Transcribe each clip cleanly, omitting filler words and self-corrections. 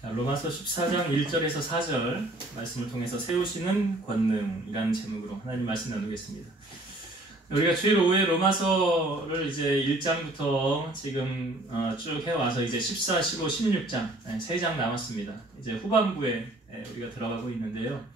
로마서 14장 1절에서 4절 말씀을 통해서 세우시는 권능이라는 제목으로 하나님 말씀 나누겠습니다. 우리가 주일 오후에 로마서를 이제 1장부터 지금 쭉 해와서 이제 14, 15, 16장 3장 남았습니다. 이제 후반부에 우리가 들어가고 있는데요.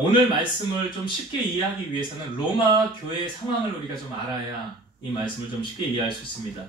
오늘 말씀을 좀 쉽게 이해하기 위해서는 로마 교회의 상황을 우리가 좀 알아야 이 말씀을 좀 쉽게 이해할 수 있습니다.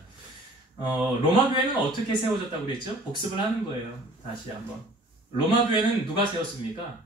로마 교회는 어떻게 세워졌다고 그랬죠? 복습을 하는 거예요. 다시 한번. 로마 교회는 누가 세웠습니까?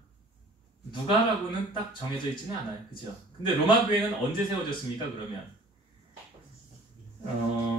누가라고는 딱 정해져 있지는 않아요. 그죠? 근데 로마 교회는 언제 세워졌습니까? 그러면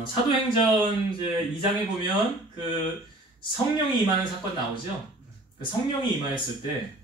사도행전 이제 2장에 보면 그 성령이 임하는 사건 나오죠? 그 성령이 임하였을 때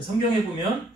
성경에 보면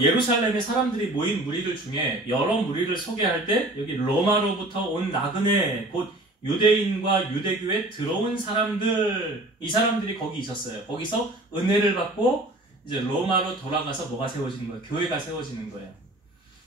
예루살렘에 사람들이 모인 무리들 중에 여러 무리를 소개할 때 여기 로마로부터 온 나그네 곧 유대인과 유대교에 들어온 사람들, 이 사람들이 거기 있었어요. 거기서 은혜를 받고 이제 로마로 돌아가서 뭐가 세워지는 거예요? 교회가 세워지는 거예요.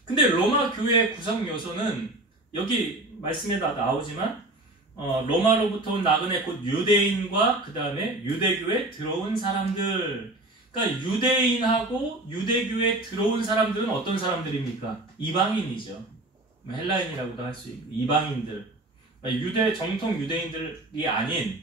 근데 로마 교회의 구성 요소는 여기 말씀에 다 나오지만 로마로부터 온 나그네 곧 유대인과 그 다음에 유대교에 들어온 사람들. 그러니까 유대인하고 유대교에 들어온 사람들은 어떤 사람들입니까? 이방인이죠. 헬라인이라고도 할 수 있고 이방인들. 그러니까 정통 유대인들이 아닌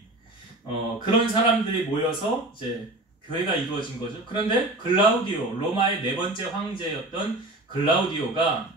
그런 사람들이 모여서 이제 교회가 이루어진 거죠. 그런데 글라우디오, 로마의 네 번째 황제였던 글라우디오가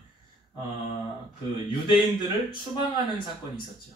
그 유대인들을 추방하는 사건이 있었죠.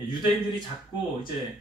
유대인들이 자꾸 이제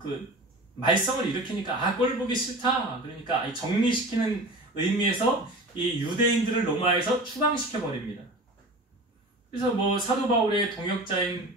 그 말썽을 일으키니까 꼴 보기 싫다. 그러니까 정리시키는 의미에서 이 유대인들을 로마에서 추방시켜 버립니다. 그래서 뭐 사도 바울의 동역자인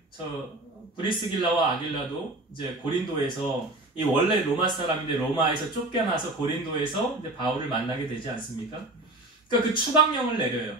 브리스길라와 아길라도 이제 고린도에서 이 원래 로마 사람인데 로마에서 쫓겨나서 고린도에서 이제 바울을 만나게 되지 않습니까? 그러니까 그 추방령을 내려요.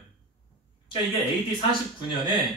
그러니까 이게 AD 49년에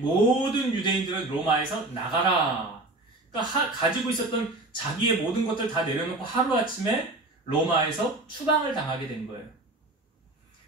모든 유대인들은 로마에서 나가라. 그러니까 가지고 있었던 자기의 모든 것들 다 내려놓고 하루아침에 로마에서 추방을 당하게 된 거예요.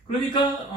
그러니까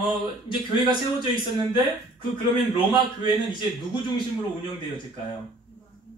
이제 교회가 세워져 있었는데 그러면 로마 교회는 이제 누구 중심으로 운영되어질까요?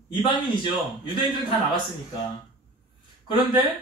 이방인이죠. 유대인들은 다 나갔으니까. 그런데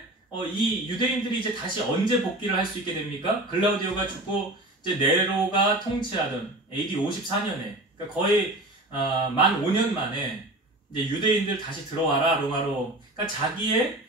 이 유대인들이 이제 다시 언제 복귀를 할 수 있게 됩니까? 글라우디오가 죽고 이제 네로가 통치하던 AD 54년에 그러니까 거의 만 5년 만에 이제 유대인들 다시 들어와라 로마로. 그러니까 자기의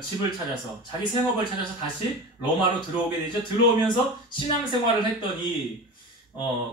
집을 찾아서 자기 생업을 찾아서 다시 로마로 들어오게 되죠. 들어오면서 신앙생활을 했던 이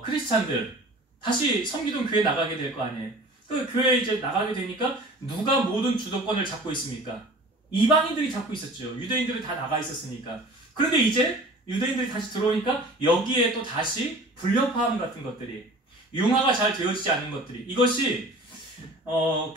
크리스찬들 다시 섬기던 교회 나가게 될 거 아니에요. 그 교회에 이제 나가게 되니까 누가 모든 주도권을 잡고 있습니까? 이방인들이 잡고 있었죠. 유대인들은 다 나가 있었으니까. 그런데 이제 유대인들이 다시 들어오니까 여기에 또 다시 불협화음 같은 것들이 융화가 잘 되어지지 않는 것들이 이것이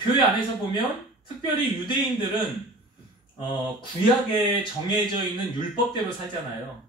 교회 안에서 보면 특별히 유대인들은 구약에 정해져 있는 율법대로 살잖아요.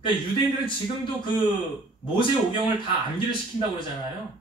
그러니까 유대인들은 지금도 그 모세 오경을 다 암기를 시킨다고 그러잖아요.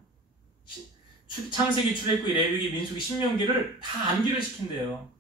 창세기, 출애굽기, 레위기, 민수기, 신명기를 다 암기를 시킨대요.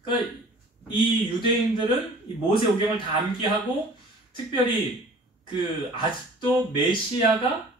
그러니까 이 유대인들은 이 모세 오경을 다 암기하고 특별히 그 아직도 메시아가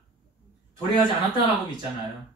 도래하지 않았다라고 믿잖아요.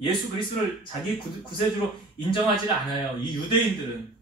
예수 그리스도를 자기 구세주로 인정하지를 않아요. 이 유대인들은.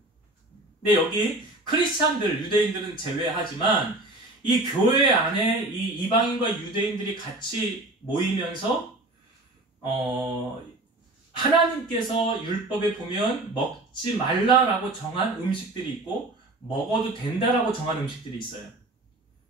근데 여기 크리스찬들, 유대인들은 제외하지만 이 교회 안에 이 이방인과 유대인들이 같이 모이면서 하나님께서 율법에 보면 먹지 말라라고 정한 음식들이 있고 먹어도 된다라고 정한 음식들이 있어요.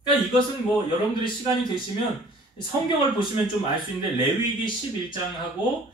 그러니까 이것은 뭐 여러분들이 시간이 되시면 성경을 보시면 좀 알 수 있는데 레위기 11장하고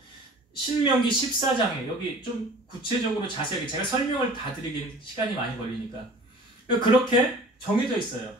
신명기 14장에 여기 좀 구체적으로 자세하게 제가 설명을 다 드리기엔 시간이 많이 걸리니까 그렇게 정해져 있어요.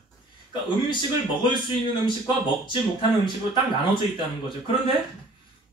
그러니까 음식을 먹을 수 있는 음식과 먹지 못하는 음식으로 딱 나눠져 있다는 거죠. 그런데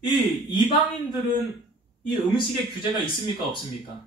이 이방인들은 이 음식의 규제가 있습니까? 없습니까?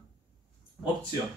없지요.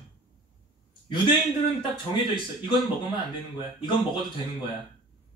유대인들은 딱 정해져 있어요. 이건 먹으면 안 되는 거야. 이건 먹어도 되는 거야.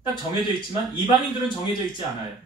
딱 정해져 있지만 이방인들은 정해져 있지 않아요.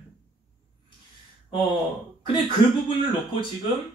근데 그 부분을 놓고 지금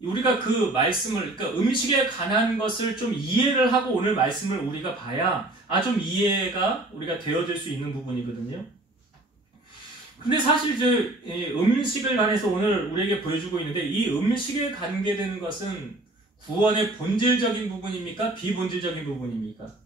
우리가 그 말씀을, 그러니까 음식에 관한 것을 좀 이해를 하고 오늘 말씀을 우리가 봐야 좀 이해가 우리가 되어질 수 있는 부분이거든요. 근데 사실 이제 음식을 관해서 오늘 우리에게 보여주고 있는데 이 음식에 관계된 것은 구원의 본질적인 부분입니까? 비본질적인 부분입니까?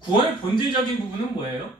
구원의 본질적인 부분은 뭐예요?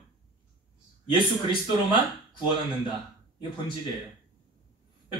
예수 그리스도로만 구원 얻는다. 이게 본질이에요.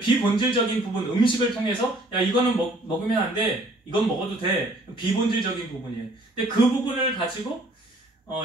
비본질적인 부분, 음식을 통해서 야 이거는 먹으면 안 돼, 이건 먹어도 돼, 비본질적인 부분이에요. 근데 그 부분을 가지고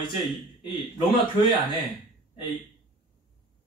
이제 이 로마 교회 안에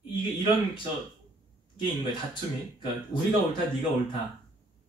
이게 이런 게 있는 거예요. 다툼이. 그러니까 우리가 옳다, 네가 옳다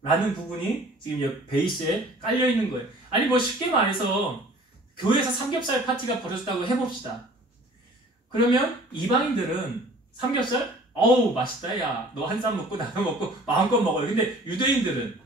라는 부분이 지금 베이스에 깔려 있는 거예요. 아니 뭐 쉽게 말해서 교회에서 삼겹살 파티가 벌어졌다고 해봅시다. 그러면 이방인들은 삼겹살 어우 맛있다, 야 너 한 쌈 먹고 나도 먹고 마음껏 먹어요. 근데 유대인들은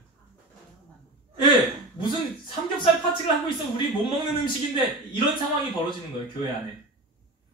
무슨 삼겹살 파티를 하고 있어, 우리 못 먹는 음식인데, 이런 상황이 벌어지는 거예요, 교회 안에.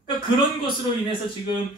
그러니까 그런 것으로 인해서 지금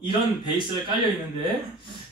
이런 베이스가 깔려 있는데,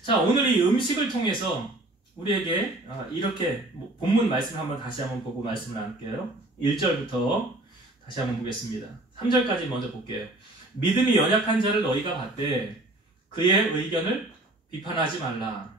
자 오늘 이 음식을 통해서 우리에게 이렇게 본문 말씀을 다시 한번 보고 말씀을 나눌게요. 1절부터 다시 한번 보겠습니다. 3절까지 먼저 볼게요. 믿음이 연약한 자를 너희가 봤되 그의 의견을 비판하지 말라.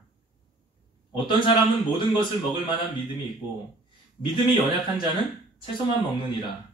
어떤 사람은 모든 것을 먹을 만한 믿음이 있고 믿음이 연약한 자는 채소만 먹느니라.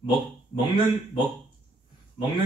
먹는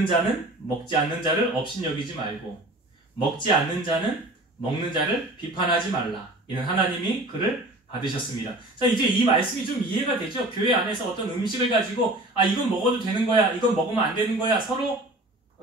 자는 먹지 않는 자를 업신여기지 말고 먹지 않는 자는 먹는 자를 비판하지 말라. 이는 하나님이 그를 받으셨습니다. 자, 이제 이 말씀이 좀 이해가 되죠? 교회 안에서 어떤 음식을 가지고 이건 먹어도 되는 거야, 이건 먹으면 안 되는 거야, 서로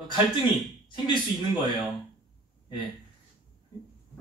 갈등이 생길 수 있는 거예요. 예.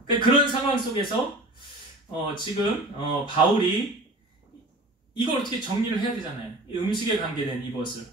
그런 상황 속에서 지금 바울이 이걸 어떻게 정리를 해야 되잖아요. 이 음식에 관계된 이것을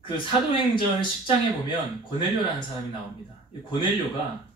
그 사도행전 10장에 보면 고넬료라는 사람이 나옵니다. 이 고넬료가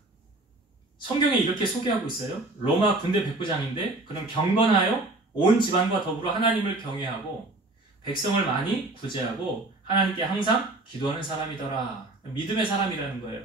성경에 이렇게 소개하고 있어요. 로마 군대 백부장인데 그럼 경건하여 온 집안과 더불어 하나님을 경외하고 백성을 많이 구제하고 하나님께 항상 기도하는 사람이더라. 믿음의 사람이라는 거예요.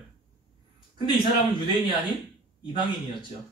근데 이 사람은 유대인이 아닌 이방인이었죠.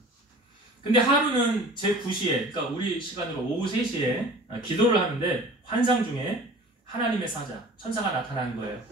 근데 하루는 제9시에, 그러니까 우리 시간으로 오후 3시에 기도를 하는데 환상 중에 하나님의 사자, 천사가 나타나는 거예요.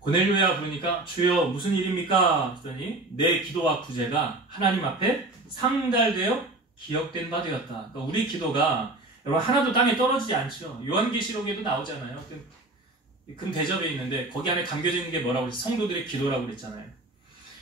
고넬료야 부르니까 주여 무슨 일입니까? 했더니 내 기도와 구제가 하나님 앞에 상달되어 기억된 바 되었다. 그러니까 우리 기도가 여러분 하나도 땅에 떨어지지 않죠. 요한계시록에도 나오잖아요. 금 대접에 있는데 거기 안에 담겨져 있는 게 뭐라고 그랬어요? 성도들의 기도라고 그랬잖아요.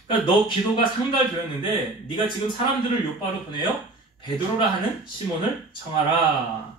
그러니까 너 기도가 상달되었는데 네가 지금 사람들을 요바로 보내어 베드로라 하는 시몬을 청하라.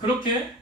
그렇게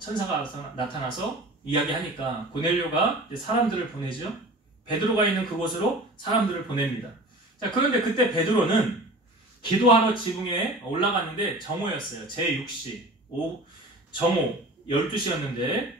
천사가 나타나서 이야기하니까 고넬료가 사람들을 보내죠. 베드로가 있는 그곳으로 사람들을 보냅니다. 자, 그런데 그때 베드로는 기도하러 지붕에 올라갔는데 정오였어요. 제6시 정오 12시였는데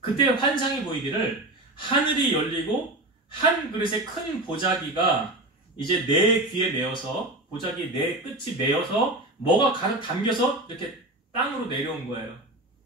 그때 환상이 보이기를 하늘이 열리고 한 그릇에 큰 보자기가 이제 내 귀에 메어서, 보자기 내 끝이 메어서 뭐가 가득 담겨서 이렇게 땅으로 내려온 거예요.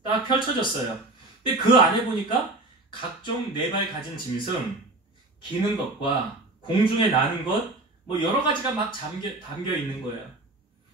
딱 펼쳐졌어요. 근데 그 안에 보니까 각종 네 발 가진 짐승, 기는 것과 공중에 나는 것, 뭐 여러 가지가 막 담겨 있는 거예요.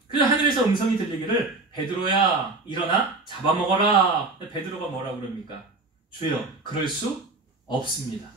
그래서 하늘에서 음성이 들리기를 베드로야 일어나 잡아먹어라. 베드로가 뭐라고 그럽니까? 주여 그럴 수 없습니다.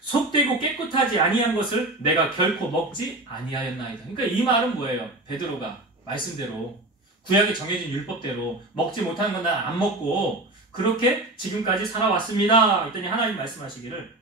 속되고 깨끗하지 아니한 것을 내가 결코 먹지 아니하였나이다. 그러니까 이 말은 뭐예요? 베드로가 말씀대로 구약에 정해진 율법대로 먹지 못하는 건 난 안 먹고 그렇게 지금까지 살아왔습니다. 했더니 하나님 말씀하시기를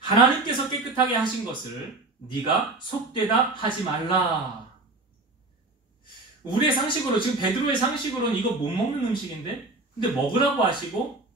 하나님께서 깨끗하게 하신 것을 네가 속되다 하지 말라. 우리의 상식으로, 지금 베드로의 상식으로는 이거 못 먹는 음식인데 근데 먹으라고 하시고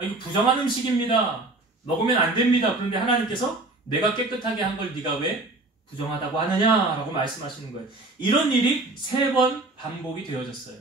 이거 부정한 음식입니다. 먹으면 안 됩니다. 그런데 하나님께서 내가 깨끗하게 한 걸 네가 왜 부정하다고 하느냐라고 말씀하시는 거예요. 이런 일이 3번 반복이 되어졌어요.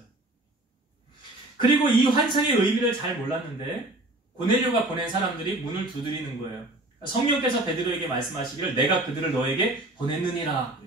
그리고 이 환상의 의미를 잘 몰랐는데 고넬료가 보낸 사람들이 문을 두드리는 거예요. 성령께서 베드로에게 말씀하시기를 내가 그들을 너에게 보냈느니라.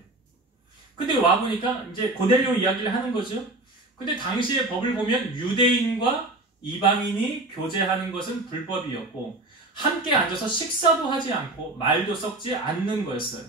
근데 와보니까 이제 고넬료 이야기를 하는 거죠. 근데 당시의 법을 보면 유대인과 이방인이 교제하는 것은 불법이었고 함께 앉아서 식사도 하지 않고 말도 섞지 않는 거였어요.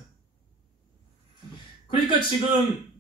그러니까 지금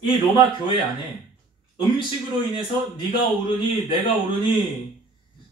이 로마 교회 안에 음식으로 인해서 네가 옳으니 내가 옳으니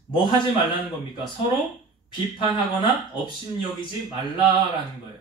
뭐 하지 말라는 겁니까? 서로 비판하거나 업신여기지 말라라는 거예요.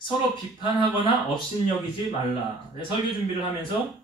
서로 비판하거나 업신여기지 말라. 설교 준비를 하면서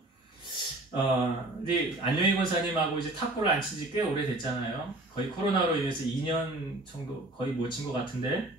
우리 안녕희 권사님하고 이제 탁구를 안 친 지 꽤 오래됐잖아요. 거의 코로나로 인해서 2년 정도 거의 못 친 것 같은데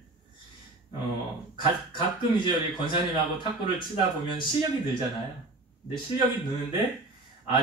가끔 이제 우리 권사님하고 탁구를 치다 보면 실력이 늘잖아요. 근데 실력이 느는데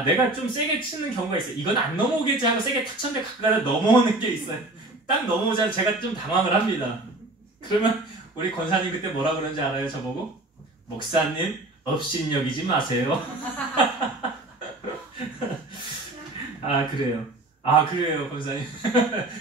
내가 좀 세게 치는 경우가 있어요. 이건 안 넘어오겠지 하고 세게 탁 쳤는데 가끔가다 넘어오는 게 있어요. 딱 넘어오자면 제가 좀 당황을 합니다. 그러면 우리 권사님 그때 뭐라 그러는지 알아요? 저보고? 목사님 업신여기지 마세요. 그래요. 그래요 권사님.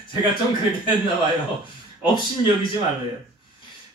제가 좀 그렇게 했나봐요. 업신여기지 말래요.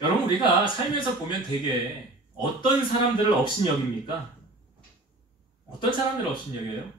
여러분 우리가 살면서 보면 되게 어떤 사람들을 업신여깁니까? 어떤 사람들을 업신여겨요?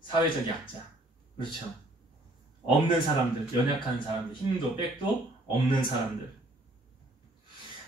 사회적 약자. 그렇죠. 없는 사람들, 연약한 사람들, 힘도 백도 없는 사람들.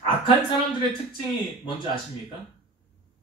악한 사람들의 특징이 뭔지 아십니까?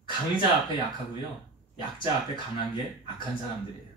강자 앞에 약하고요. 약자 앞에 강한 게 악한 사람들이에요.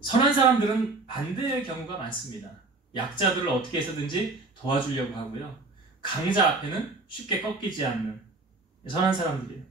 선한 사람들은 반대의 경우가 많습니다. 약자들을 어떻게 해서든지 도와주려고 하고요. 강자 앞에는 쉽게 꺾이지 않는 선한 사람들이에요.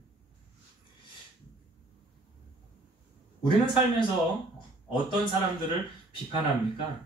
우리는 살면서 어떤 사람들을 비판합니까?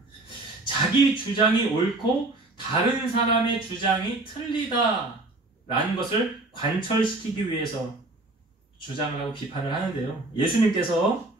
자기 주장이 옳고 다른 사람의 주장이 틀리다 라는 것을 관철시키기 위해서 주장을 하고 비판을 하는데요. 예수님께서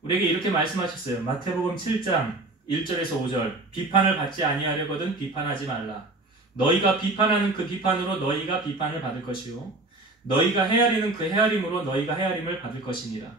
우리에게 이렇게 말씀하셨어요. 마태복음 7장 1절에서 5절 비판을 받지 아니하려거든 비판하지 말라. 너희가 비판하는 그 비판으로 너희가 비판을 받을 것이요 너희가 헤아리는 그 헤아림으로 너희가 헤아림을 받을 것이니라.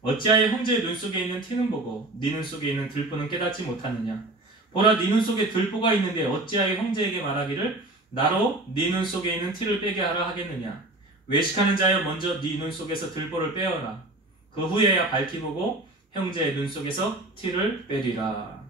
어찌하여 형제의 눈 속에 있는 티는 보고 네 눈 속에 있는 들보는 깨닫지 못하느냐. 보라 네 눈 속에 들보가 있는데 어찌하여 형제에게 말하기를 나로 네 눈 속에 있는 티를 빼게 하라 하겠느냐. 외식하는 자여 먼저 네 눈 속에서 들보를 빼어라. 그 후에야 밝히 보고 형제의 눈 속에서 티를 빼리라.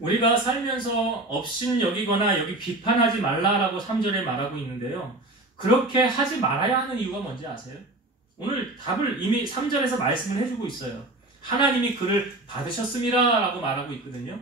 우리가 살면서 업신여기거나 여기 비판하지 말라라고 3절에 말하고 있는데요. 그렇게 하지 말아야 하는 이유가 뭔지 아세요? 오늘 답을 이미 3절에서 말씀을 해주고 있어요. 하나님이 그를 받으셨습니다 라고 말하고 있거든요.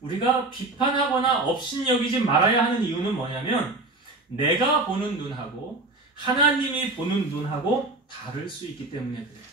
우리가 비판하거나 업신여기지 말아야 하는 이유는 뭐냐면 내가 보는 눈하고 하나님이 보는 눈하고 다를 수 있기 때문에 그래요.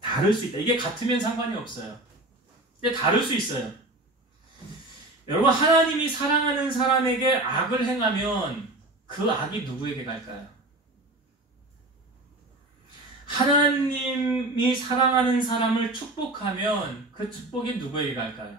다를 수 있다. 이게 같으면 상관이 없어요. 근데 다를 수 있어요. 여러분 하나님이 사랑하는 사람에게 악을 행하면 그 악이 누구에게 갈까요? 하나님이 사랑하는 사람을 축복하면 그 축복이 누구에게 갈까요?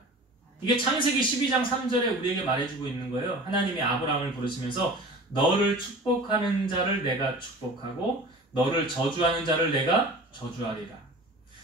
이게 창세기 12장 3절에 우리에게 말해주고 있는 거예요. 하나님이 아브라함을 부르시면서 너를 축복하는 자를 내가 축복하고 너를 저주하는 자를 내가 저주하리라.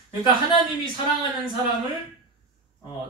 그러니까 하나님이 사랑하는 사람을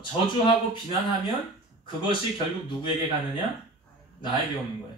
저주하고 비난하면 그것이 결국 누구에게 가느냐? 나에게 오는 거예요.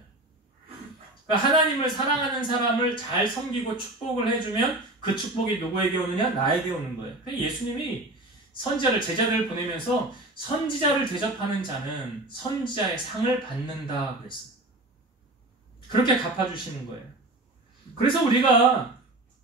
그러니까 하나님을 사랑하는 사람을 잘 섬기고 축복을 해주면 그 축복이 누구에게 오느냐? 나에게 오는 거예요. 예수님이 선지자를 제자들을 보내면서 선지자를 대접하는 자는 선지자의 상을 받는다 그랬어요. 그렇게 갚아주시는 거예요. 그래서 우리가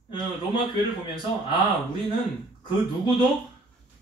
로마 교회를 보면서 우리는 그 누구도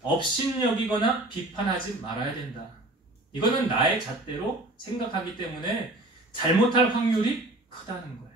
업신여기거나 비판하지 말아야 된다. 이거는 나의 잣대로 생각하기 때문에 잘못할 확률이 크다는 거예요.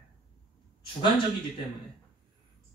주관적이기 때문에.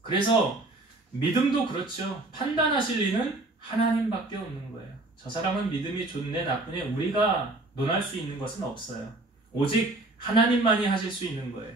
그래서 믿음도 그렇죠. 판단하실 리는 하나님밖에 없는 거예요. 저 사람은 믿음이 좋네 나쁘네 우리가 논할 수 있는 것은 없어요. 오직 하나님만이 하실 수 있는 거예요.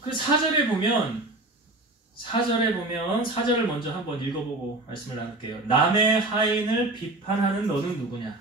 그 4절에 보면 4절을 먼저 한번 읽어보고 말씀을 나눌게요. 남의 하인을 비판하는 너는 누구냐?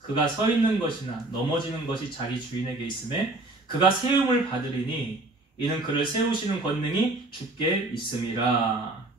그가 서 있는 것이나 넘어지는 것이 자기 주인에게 있음에 그가 세움을 받으리니 이는 그를 세우시는 권능이 주께 있음이라.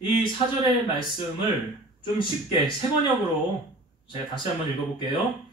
이 4절의 말씀을 좀 쉽게 세 번역으로 제가 다시 한번 읽어볼게요.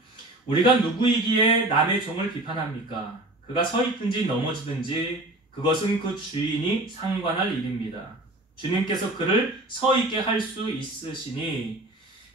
우리가 누구이기에 남의 종을 비판합니까? 그가 서 있든지 넘어지든지 그것은 그 주인이 상관할 일입니다. 주님께서 그를 서 있게 할 수 있으시니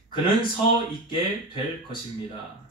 그는 서 있게 될 것입니다.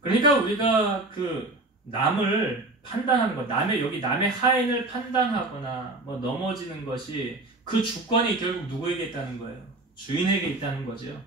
그러니까 우리가 그 남을 판단하는 것, 남의 하인을 판단하거나 넘어지는 것이 그 주권이 결국 누구에게 있다는 거예요? 주인에게 있다는 거죠.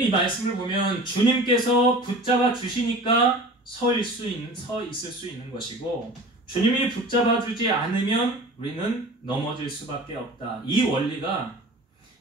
이 말씀을 보면 주님께서 붙잡아 주시니까 서 있을 수 있는 것이고, 주님이 붙잡아 주지 않으면 우리는 넘어질 수밖에 없다. 이 원리가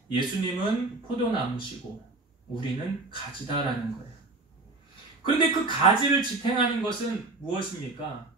예수님은 포도나무시고 우리는 가지다라는 거예요. 그런데 그 가지를 지탱하는 것은 무엇입니까?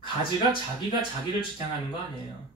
가지가 자기가 자기를 지탱하는 거 아니에요.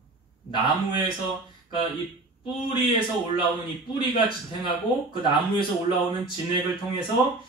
나무에서, 그러니까 이 뿌리에서 올라오는 이 뿌리가 지탱하고 그 나무에서 올라오는 진액을 통해서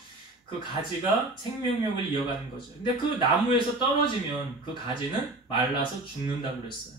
그 가지가 생명력을 이어가는 거죠. 근데 그 나무에서 떨어지면 그 가지는 말라서 죽는다고 그랬어요.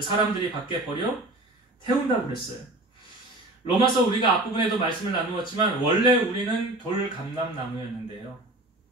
사람들이 밖에 버려 태운다고 그랬어요. 로마서 우리가 앞부분에도 말씀을 나누었지만 원래 우리는 돌감람나무였는데요.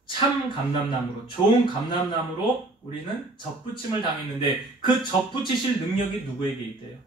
참 감람나무로, 좋은 감람나무로 우리는 접붙임을 당했는데 그 접붙이실 능력이 누구에게 있대요?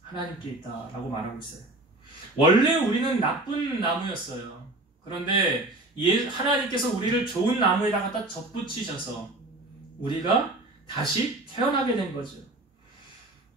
하나님께 있다라고 말하고 있어요. 원래 우리는 나쁜 나무였어요. 그런데 하나님께서 우리를 좋은 나무에다 갖다 접붙이셔서 우리가 다시 태어나게 된 거죠.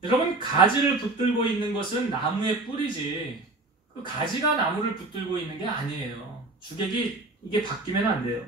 여러분, 가지를 붙들고 있는 것은 나무의 뿌리지 그 가지가 나무를 붙들고 있는 게 아니에요. 주객이 이게 바뀌면 안 돼요.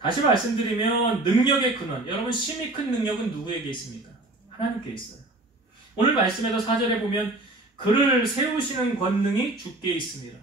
다시 말씀드리면 능력의 근원, 여러분 심히 큰 능력은 누구에게 있습니까? 하나님께 있어요. 오늘 말씀에도 4절에 보면 그를 세우시는 권능이 주께 있습니다.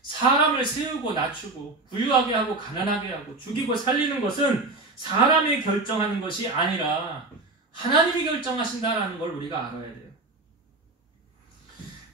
사람을 세우고 낮추고 부유하게 하고 가난하게 하고 죽이고 살리는 것은 사람이 결정하는 것이 아니라 하나님이 결정하신다는 걸 우리가 알아야 돼요.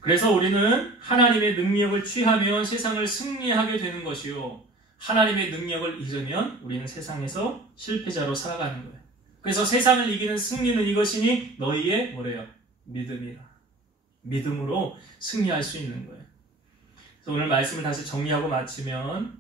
그래서 우리는 하나님의 능력을 취하면 세상을 승리하게 되는 것이요, 하나님의 능력을 잃으면 우리는 세상에서 실패자로 살아가는 거예요. 그래서 세상을 이기는 승리는 이것이니 너희의 뭐래요? 믿음이라. 믿음으로 승리할 수 있는 거예요. 그래서 오늘 말씀을 다시 정리하고 마치면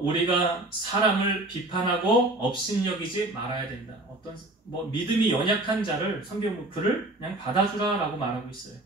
우리가 사람을 비판하고 업신여기지 말아야 된다. 어떤 믿음이 연약한 자를 성경 그를 그냥 받아주라라고 말하고 있어요.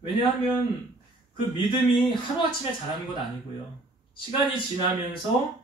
왜냐하면 그 믿음이 하루아침에 자라는 건 아니고요. 시간이 지나면서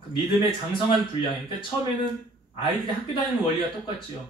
그 믿음의 장성한 분량이, 그러니까 처음에는 아이들이 학교 다니는 원리가 똑같지요.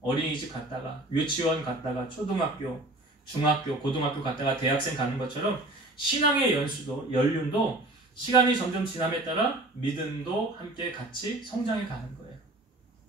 어린이집 갔다가 유치원 갔다가 초등학교, 중학교, 고등학교 갔다가 대학생 가는 것처럼 신앙의 연륜도 시간이 점점 지남에 따라 믿음도 함께 같이 성장해 가는 거예요.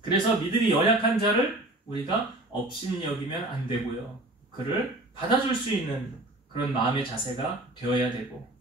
그래서 믿음이 연약한 자를 우리가 업신여기면 안 되고요. 그를 받아줄 수 있는 그런 마음의 자세가 되어야 되고,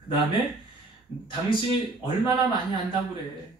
그 다음에 당신이 얼마나 많이 안다고 그래.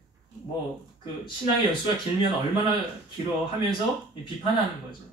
그 신앙의 연수가 길면 얼마나 길어 하면서 비판하는 거죠.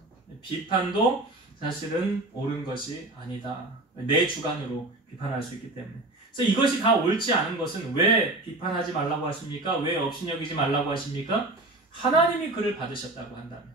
비판도 사실은 옳은 것이 아니다. 내 주관으로 비판할 수 있기 때문에. 그래서 이것이 다 옳지 않은 것은 왜 비판하지 말라고 하십니까? 왜 업신여기지 말라고 하십니까? 하나님이 그를 받으셨다고 한다면.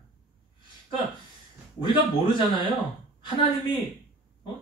그러니까 우리가 모르잖아요. 하나님이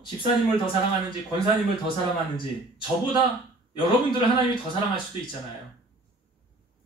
집사님을 더 사랑하는지 권사님을 더 사랑하는지, 저보다 여러분들을 하나님이 더 사랑할 수도 있잖아요.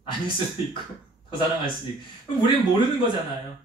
아닐 수도 있고 더 사랑할 수도 있고. 그럼 우리는 모르는 거잖아요.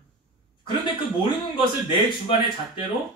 그런데 그 모르는 것을 내 주관의 잣대로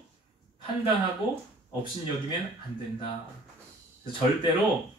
판단하고 업신여기면 안 된다. 그래서 절대로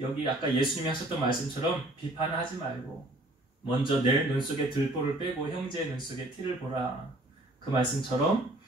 여기 아까 예수님이 하셨던 말씀처럼 비판하지 말고 먼저 내 눈 속에 들보를 빼고 형제의 눈 속에 티를 보라. 그 말씀처럼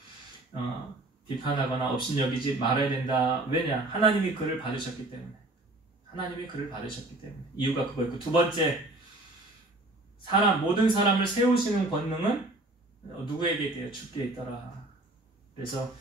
비판하거나 업신여기지 말아야 된다. 왜냐? 하나님이 그를 받으셨기 때문에. 하나님이 그를 받으셨기 때문에. 이유가 그거였고, 두 번째, 모든 사람을 세우시는 권능은 누구에게 있대요? 주께 있더라. 그래서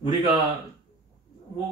우리가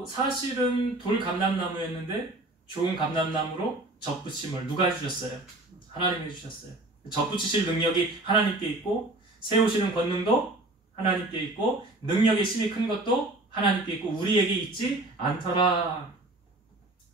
사실은 돌 감람나무였는데 좋은 감람나무로 접붙임을 누가 해주셨어요? 하나님이 해주셨어요. 접붙이실 능력이 하나님께 있고, 세우시는 권능도 하나님께 있고, 능력이 심히 큰 것도 하나님께 있고, 우리에게 있지 않더라.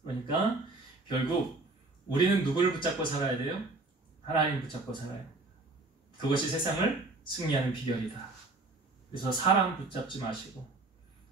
그러니까 결국 우리는 누구를 붙잡고 살아야 돼요? 하나님 붙잡고 살아요. 그것이 세상을 승리하는 비결이다. 그래서 사람 붙잡지 마시고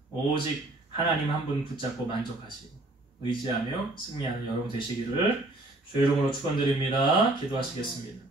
오직 하나님 한 분 붙잡고 만족하시고 의지하며 승리하는 여러분 되시기를 주의 이름으로 축원드립니다. 기도하시겠습니다.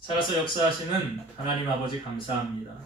살아서 역사하시는 하나님 아버지 감사합니다.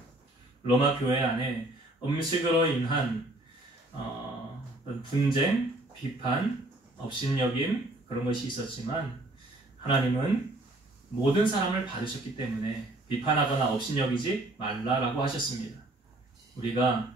로마 교회 안에 음식으로 인한 분쟁, 비판, 업신여김 그런 것이 있었지만 하나님은 모든 사람을 받으셨기 때문에 비판하거나 업신여기지 말라라고 하셨습니다. 우리가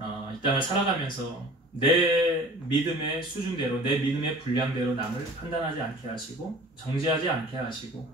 이 땅을 살아가면서 내 믿음의 수준대로, 내 믿음의 분량대로 남을 판단하지 않게 하시고 정죄하지 않게 하시고,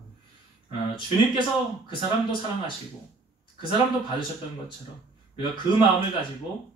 주님께서 그 사람도 사랑하시고 그 사람도 받으셨던 것처럼 우리가 그 마음을 가지고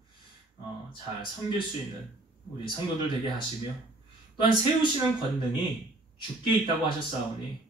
잘 섬길 수 있는 우리 성도들 되게 하시며, 또한 세우시는 권능이 주께 있다고 하셨사오니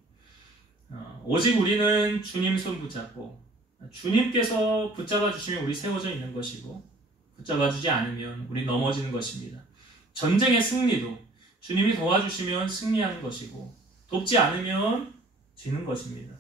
오직 우리는 주님 손 붙잡고 주님께서 붙잡아 주시면 우리 세워져 있는 것이고, 붙잡아 주지 않으면 우리 넘어지는 것입니다. 전쟁의 승리도 주님이 도와주시면 승리하는 것이고, 돕지 않으면 지는 것입니다.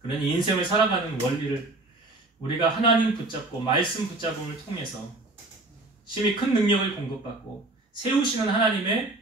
그런 인생을 살아가는 원리를 우리가 하나님 붙잡고 말씀 붙잡음을 통해서 심히 큰 능력을 공급받고 세우시는 하나님의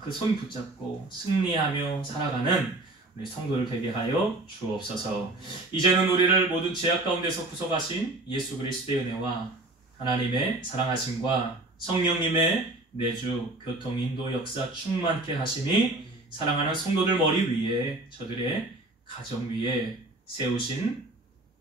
그 손 붙잡고 승리하며 살아가는 우리 성도를 되게 하여 주옵소서. 이제는 우리를 모든 죄악 가운데서 구속하신 예수 그리스도의 은혜와 하나님의 사랑하심과 성령님의 내주, 교통, 인도, 역사 충만케 하심이 사랑하는 성도들 머리 위에, 저들의 가정 위에 세우신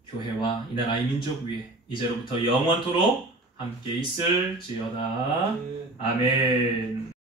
교회와 이 나라의 민족 위에 이제로부터 영원토록 함께 있을지어다. 아멘.